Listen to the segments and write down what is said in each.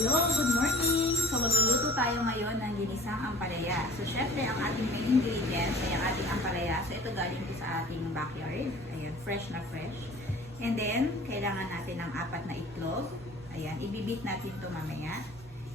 Hello, good morning! So, magluluto tayo ngayon ng ginisang ampalaya. So, syempre, ang ating main ingredients ay ang ating ampalaya. So, ito galing ko sa ating backyard. Ayan, fresh na fresh. And then, kailangan natin ng 4 na itlog. Ayan, ibibit natin ito mamaya.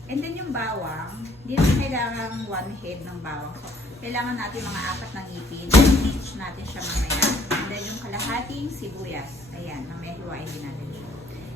And then, yung bawang, hindi rin kailangan 1 head ng bawang. So, kailangan natin mga 4 na ngipin. Stitch natin siya mamaya. And then, yung kalahating sibuyas. Ayan, mamaya hiwain din natin siya.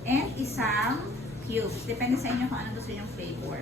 And isang cubes. Depende sa inyo kung anong gusto yung flavor.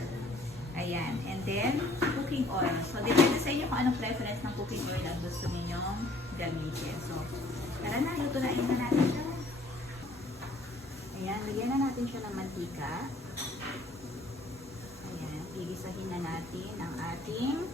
Ayan. And then, cooking oil. So, depende sa inyo kung anong preference ng cooking oil ang gusto ninyong gamitin. So, tara na, lutunain na natin siya. Ayan, lagyan na natin siya ng mantika. Ayan, gigisahin na natin ang ating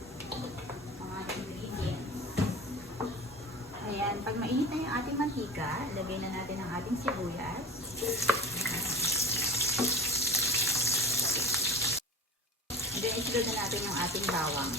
mga ingredients. Ayan, pag mainit na yung ating mantika, lagay na natin ang ating sibuyas. Then, isunod na natin yung ating bawang.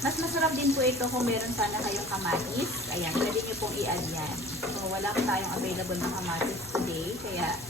Mas masarap din po ito kung meron sana kayong kamatis. Ayan, pwede nyo pong i-add yan. So, wala pa tayong available na kamatis today. Kaya,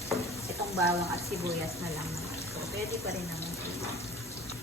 itong bawang at sibuyas na lang. So, pwede pa rin naman.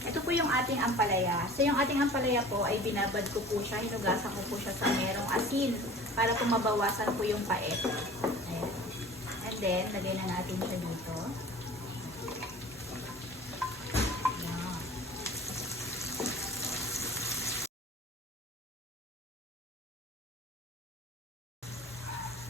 Ito po yung ating ampalaya. So, yung ating ampalaya po ay binabad ko po siya. Hinugasan ko po siya sa merong asin para po mabawasan po yung pait. Ayan. And then, lagay na natin siya dito.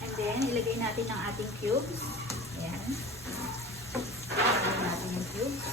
And then, ilagay natin ang ating cubes. Ayan. Ilagay natin yung cubes.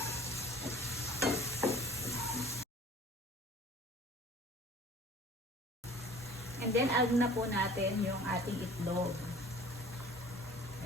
And then, add na po natin yung ating itlog.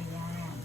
Ayan.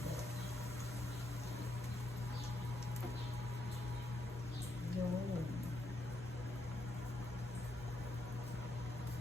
Yun.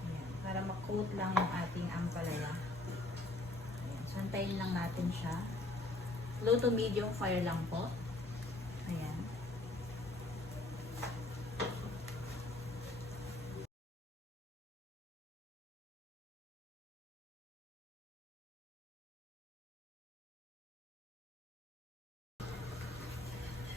Ayan. Para makoat lang yung ating ampalaya. Santayin lang natin siya. Low to medium fire lang po. Ayan.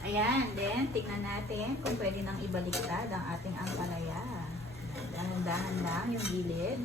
Ayan. Then, tignan natin kung pwede nang ibaliktad ang ating ampalaya. Dahan-dahan lang yung gilid.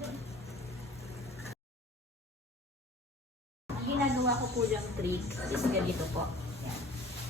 Ginagawa ko po yung trick is ganito po. Yan.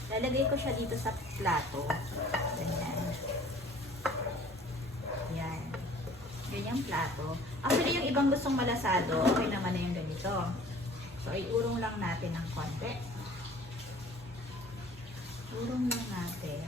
Lalagay ko siya dito sa plato. Ganyan. Yan. Ganyang plato. Actually, yung ibang gustong malasado, okay naman na yung ganito. So, iurong lang natin ng konti. Urong lang natin.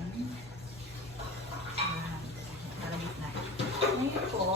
Yan. Karabit na. Ngayon po,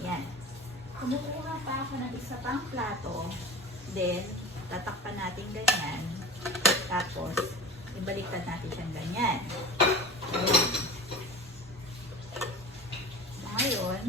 yan. Kumukuha pa ako ng isa pang plato, then tatakpan natin ganyan, tapos ibaliktad natin siyang ganyan. Ayan. Ngayon,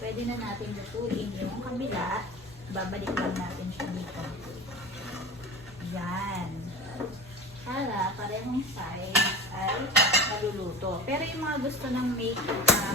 pwede na natin lutuin yung kabila, babalik lang natin siya dito. Yan. Para parehong size ay naluluto. Pero yung mga gusto ng make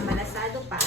malasado pa,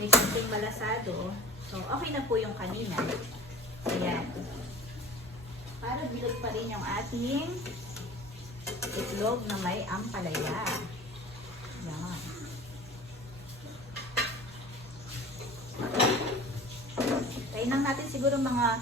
may konting malasado. So, okay na po yung kanina. Ayan. Para bilog pa rin yung ating itlog na may ampalaya. Ayan. Tayin lang natin siguro mga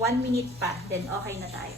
1 minute pa. Then, okay na tayo.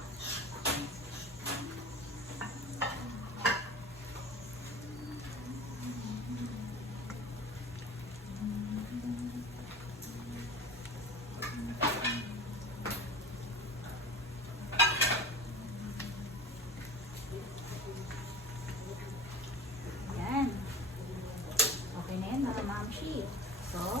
So,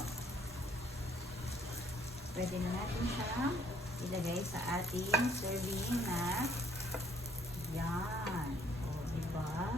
pwede na natin siyang ilagay sa ating serving na yan. O, diba?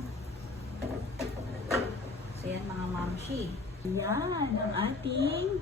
crunchy. Yan ang ating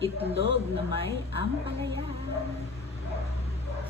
itlog na may ampalaya.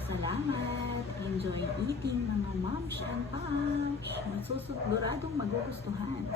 Salamat! Enjoy eating mga moms and pops. Masusiguradong magugustuhan.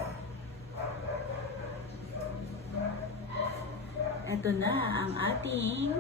Ito na ang ating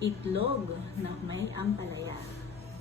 itlog na may ampalaya.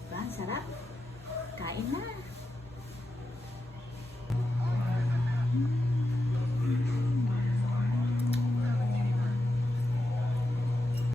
Diba? Sarap!